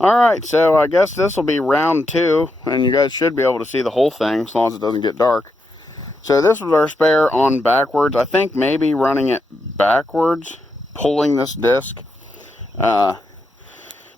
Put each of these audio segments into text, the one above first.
All right, so I guess this will be round 2, and you guys should be able to see the whole thing as long as it doesn't get dark. So this was our spare on backwards. I think maybe running it backwards, pulling this disc,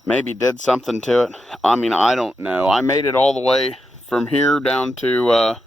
maybe did something to it. I mean, I don't know. I made it all the way from here down to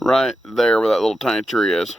right there where that little tiny tree is.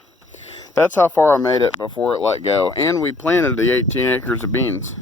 That's how far I made it before it let go. And we planted the 18 acres of beans,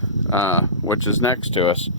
which is next to us.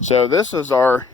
So this is our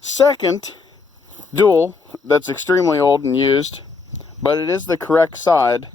second dual that's extremely old and used, but it is the correct side,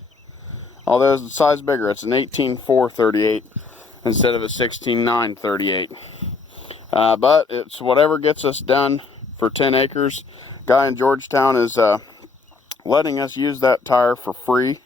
although it's the size bigger. It's an 18.438 instead of a 16.938. But it's whatever gets us done for 10 acres. Guy in Georgetown is letting us use that tire for free.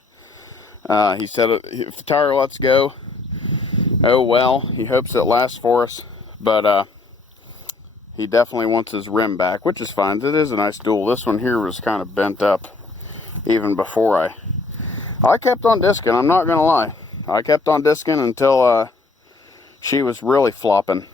He said if the tire lets go, oh well, he hopes it lasts for us, but he definitely wants his rim back, which is fine. It is a nice dual. This one here was kind of bent up even before I kept on disking. I'm not gonna lie, I kept on disking until she was really flopping,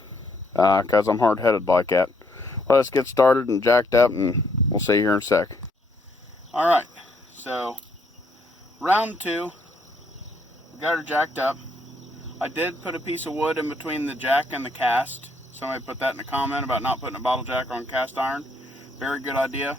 because I'm hard-headed like that. Let us get started and jacked up, and we'll see you here in a sec. All right, so round 2, we got her jacked up. I did put a piece of wood in between the jack and the cast. Somebody put that in a comment about not putting a bottle jack on cast iron. Very good idea.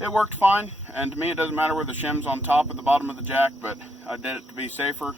It worked fine, and to me it doesn't matter where the shim's on top or the bottom of the jack, but I did it to be safer,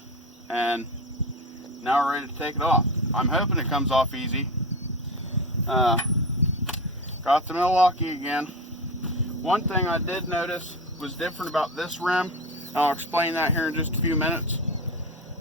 and now we're ready to take it off. I'm hoping it comes off easy. Got the Milwaukee again. One thing I did notice was different about this rim, and I'll explain that here in just a few minutes,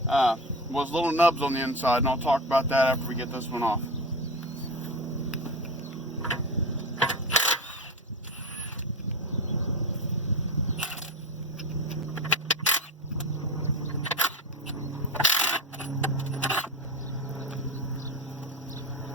was little nubs on the inside, and I'll talk about that after we get this one off.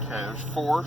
Okay, there's 4.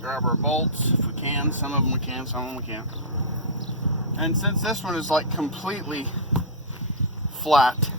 Grab our bolts if we can. Some of them we can, some of them we can't. And since this one is like completely flat,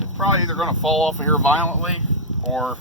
it's probably either going to fall off of here violently, or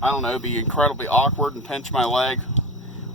I don't know, be incredibly awkward and pinch my leg.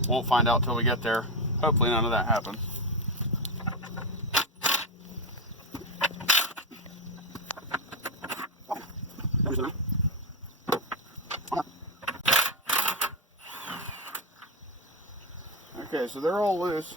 Won't find out till we get there. Hopefully none of that happens. Okay, so they're all loose.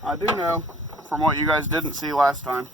I do know, from what you guys didn't see last time,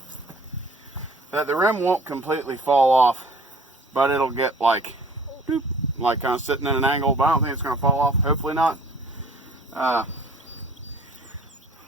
that the rim won't completely fall off, but it'll get like, doop, like kind of sitting in an angle, but I don't think it's going to fall off. Hopefully not.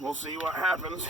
We'll see what happens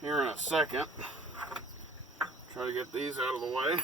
here in a second. Try to get these out of the way.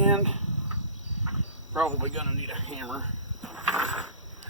And probably gonna need a hammer.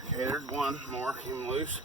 Okay, there's one more came loose.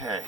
Okay.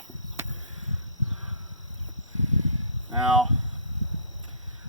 Now,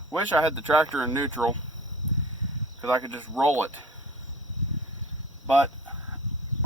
wish I had the tractor in neutral, because I could just roll it. But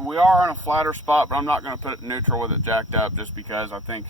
we are on a flatter spot, but I'm not going to put it in neutral with it jacked up, just because I think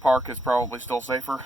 park is probably still safer.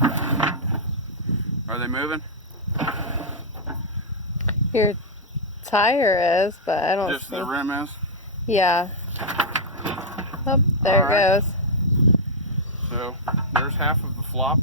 Yeah. Are they moving? Your tire is, but I don't Just think... the rim is? Yeah. Oh, there it goes. So, there's half of the flop.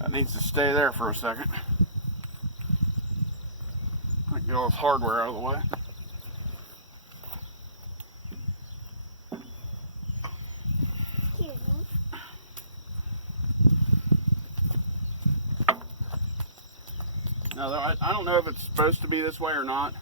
That needs to stay there for a second. Get all this hardware out of the way. Now, I don't know if it's supposed to be this way or not,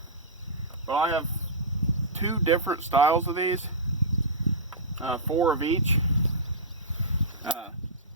but I have 2 different styles of these, 4 of each.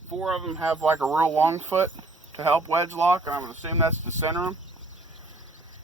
4 of them have like a real long foot to help wedge lock, and I would assume that's to center them.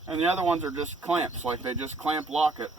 And the other ones are just clamps, like they just clamp lock it.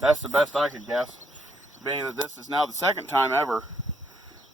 That's the best I could guess, being that this is now the 2nd time ever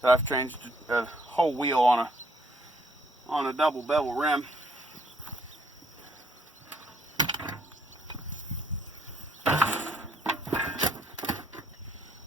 that I've changed a whole wheel on a double bevel rim.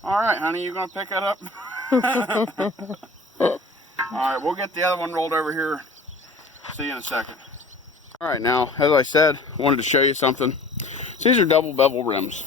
All right, honey, you gonna pick that up? All right, we'll get the other one rolled over here. See you in a second. All right, now, as I said, I wanted to show you something. So these are double bevel rims.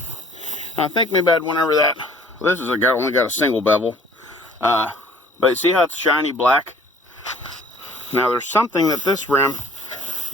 And I think maybe I'd went over that. Well, this is only got a single bevel. But you see how it's shiny black? Now, there's something that this rim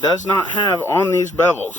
does not have on these bevels.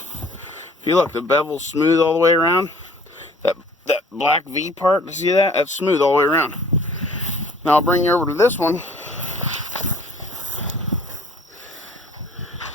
If you look, the bevel's smooth all the way around. That black V part, see that? That's smooth all the way around. Now I'll bring you over to this one.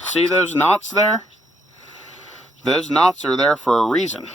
See those knots there? Those knots are there for a reason.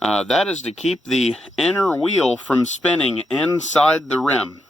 That is to keep the inner wheel from spinning inside the rim.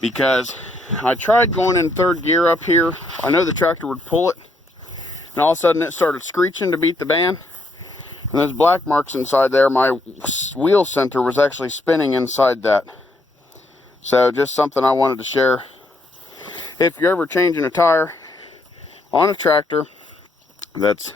Because I tried going in 3rd gear up here. I know the tractor would pull it, and all of a sudden it started screeching to beat the band. And those black marks inside there, my wheel center was actually spinning inside that. So just something I wanted to share. If you're ever changing a tire on a tractor that's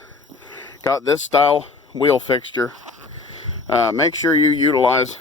got this style wheel fixture, make sure you utilize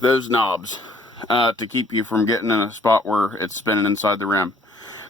those knobs to keep you from getting in a spot where it's spinning inside the rim.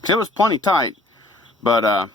'Cause it was plenty tight, but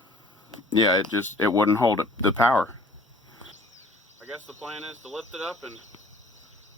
yeah, it wouldn't hold the power. I guess the plan is to lift it up and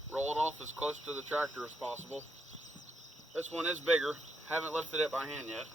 roll it off as close to the tractor as possible. This one is bigger. Haven't lifted it by hand yet.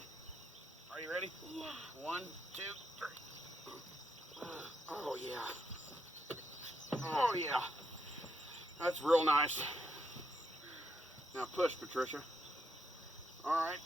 Are you ready? Yeah. 1, 2, 3. Oh yeah. Oh yeah. That's real nice. Now push, Patricia. All right.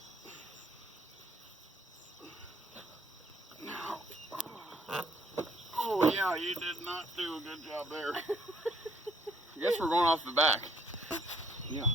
Now. Oh yeah, you did not do a good job there. I guess we're going off the back. Yeah.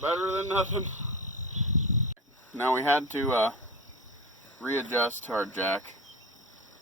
Better than nothing. Now we had to readjust our jack.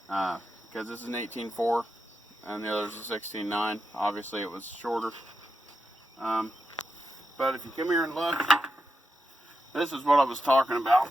Because this is an 18.4 and the other is a 16.9. Obviously it was shorter. But if you come here and look, this is what I was talking about.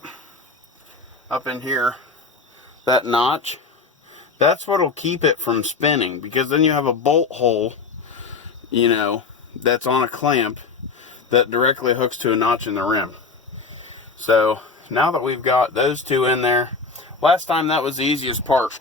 Up in here, that notch, that's what'll keep it from spinning, because then you have a bolt hole, you know, that's on a clamp that directly hooks to a notch in the rim. So now that we've got those 2 in there, last time that was the easiest part.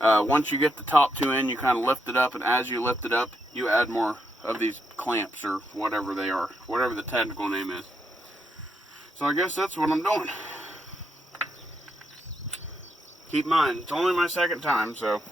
Once you get the top 2 in, you kind of lift it up, and as you lift it up, you add more of these clamps or whatever they are, whatever the technical name is. So I guess that's what I'm doing. Keep in mind, it's only my 2nd time, so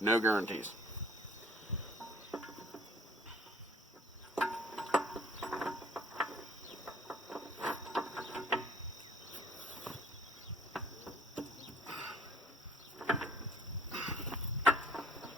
no guarantees.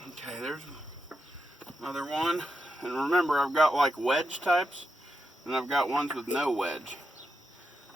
Okay, there's another one. And remember, I've got like wedge types, and I've got ones with no wedge.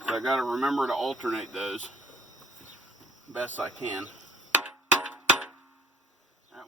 So I gotta remember to alternate those best I can. That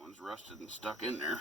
one's rusted and stuck in there.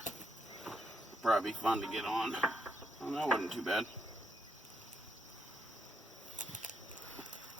Probably be fun to get on. Oh, that wasn't too bad.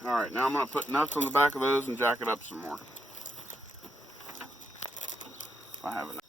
Alright, now I'm gonna put nuts on the back of those and jack it up some more. If I have enough.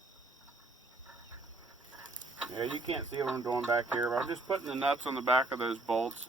Yeah, you can't see what I'm doing back here, but I'm just putting the nuts on the back of those bolts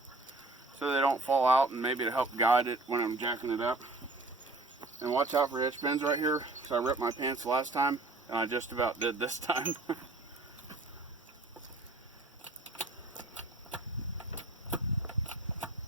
so they don't fall out, and maybe to help guide it when I'm jacking it up. And watch out for hitch pins right here, because I ripped my pants last time, and I just about did this time.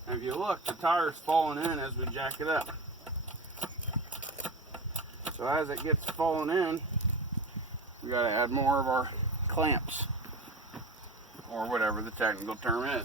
If you look, the tire's falling in as we jack it up. So as it gets falling in, we got to add more of our clamps, or whatever the technical term is.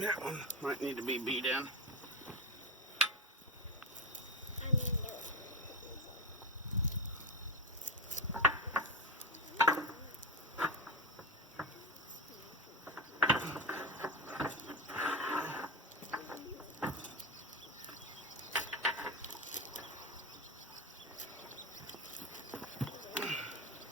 That one might need to be beat in.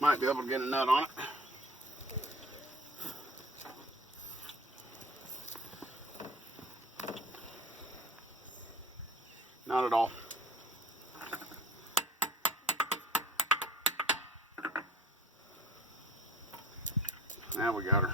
Might be able to get a nut on it. Not at all. Now we got her.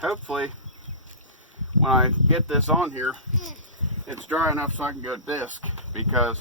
Hopefully, when I get this on here, it's dry enough so I can go disc, because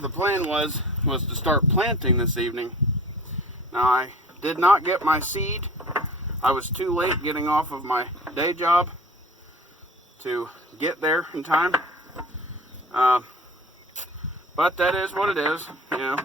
the plan was to start planting this evening. Now, I did not get my seed. I was too late getting off of my day job to get there in time. But that is what it is, you know,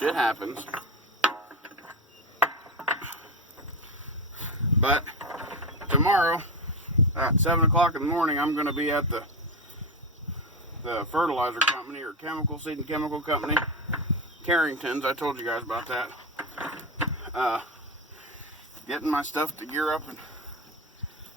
shit happens. But tomorrow at 7 o'clock in the morning, I'm going to be at the fertilizer company, or chemical seed and chemical company, Carrington's. I told you guys about that. Getting my stuff to gear up and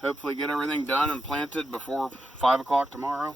hopefully get everything done and planted before 5 o'clock tomorrow.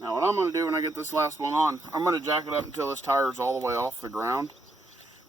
Now what I'm going to do when I get this last one on, I'm going to jack it up until this tire is all the way off the ground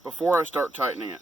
before I start tightening it.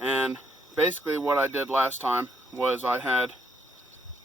And basically what I did last time was I had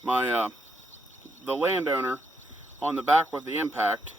my the landowner on the back with the impact,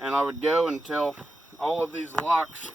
and I would go until all of these locks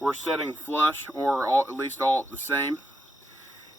were setting flush, or at least all the same.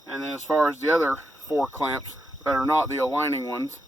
And then as far as the other 4 clamps that are not the aligning ones,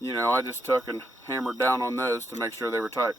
you know, I just took and hammered down on those to make sure they were tight.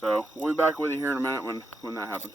So we'll be back with you here in a minute when that happens.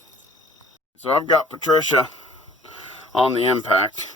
So I've got Patricia on the impact.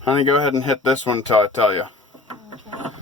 Honey, go ahead and hit this one until I tell you. Okay.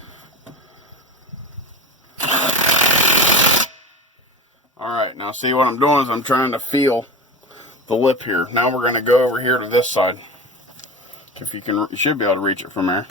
Alright, now see what I'm doing is I'm trying to feel the lip here. Now we're going to go over here to this side. If you can, you should be able to reach it from there.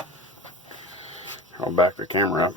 I'll back the camera up.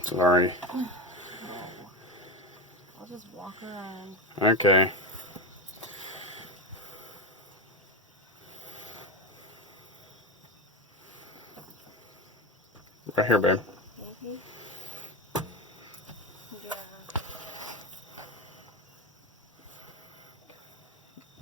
It's already. I'll just walk around. Okay. Right here, babe.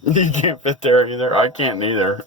You can't fit there either. I can't either.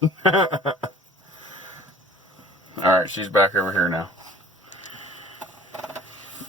Alright, she's back over here now.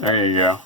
There you go.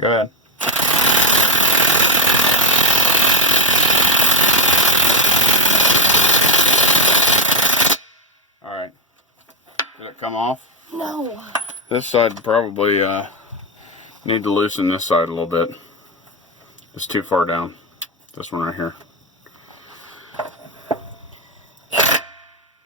Go ahead. Alright. Did it come off? No. This side probably need to loosen this side a little bit. It's too far down. This one right here.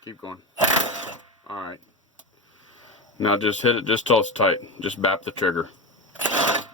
Keep going. Alright. Now just hit it just till it's tight. Just bap the trigger. Oh,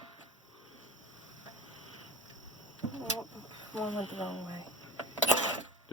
one went the wrong way.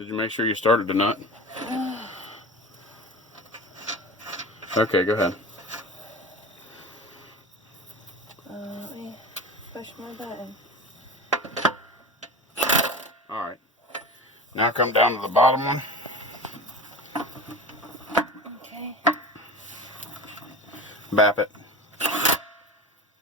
Did you make sure you started the nut? Okay, go ahead. Let me push my button. Alright. Now come down to the bottom one. Okay. Bap it.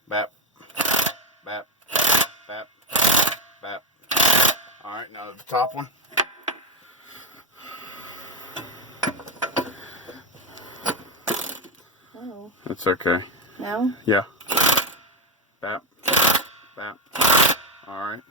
Bap. Bap. Bap. Bap. Alright, now the top one. Oh. It's okay. No? Yeah. Bap. Bap. Alright.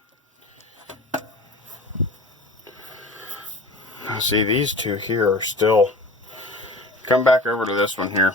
Now see, these two here are still... Come back over to this one here.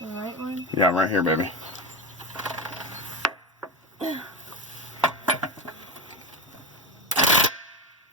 The right one? Yeah, right here, baby.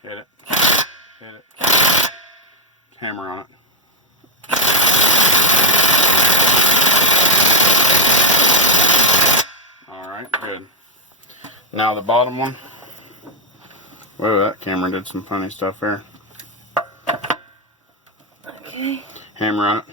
Hit it. Hit it. Hammer on it. Alright, good. Now the bottom one. Whoa, that camera did some funny stuff there. Okay. Hammer on it.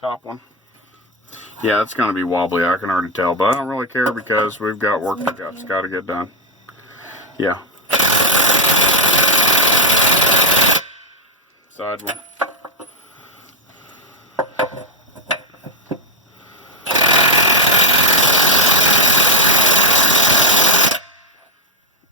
Top one. Yeah, it's going to be wobbly, I can already tell, but I don't really care because we've got work that's got to get done. Yeah. Side one.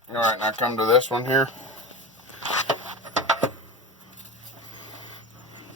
Alright, now come to this one here.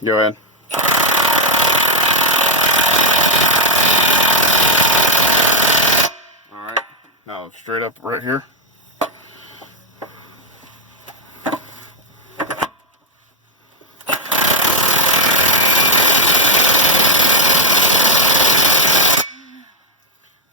Go ahead. Alright, now straight up right here.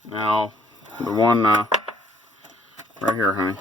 Now, the one right here, honey.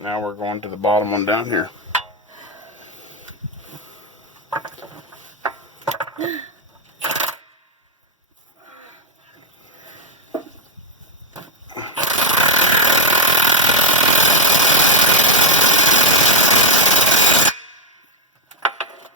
Now we're going to the bottom one down here.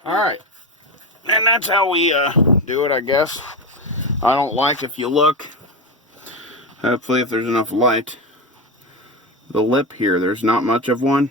Alright, and that's how we do it, I guess. I don't like, if you look, hopefully if there's enough light, the lip here, there's not much of one.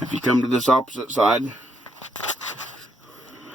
If you come to this opposite side,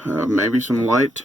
maybe some light,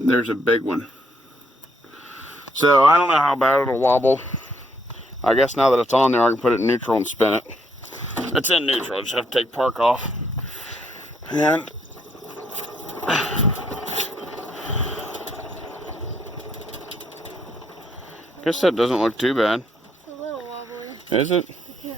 there's a big one. So I don't know how bad it'll wobble. I guess now that it's on there, I can put it in neutral and spin it. It's in neutral, I just have to take park off. And guess that doesn't look too bad. It's a little wobbly. Is it? Yeah.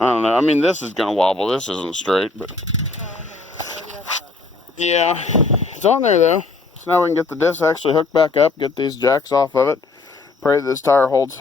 I don't know. I mean, this is gonna wobble. This isn't straight, but yeah, it's on there though. So now we can get the disc actually hooked back up, get these jacks off of it. Pray that this tire holds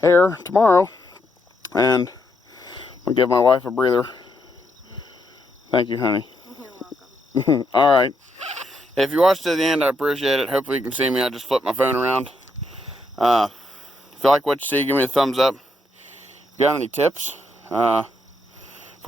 air tomorrow, and I'll give my wife a breather. Thank you, honey. You're welcome. All right. If you watched to the end, I appreciate it. Hopefully you can see me. I just flipped my phone around. If you like what you see, give me a thumbs up. If you got any tips for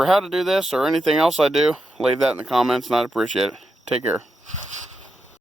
how to do this or anything else I do, leave that in the comments, and I'd appreciate it. Take care.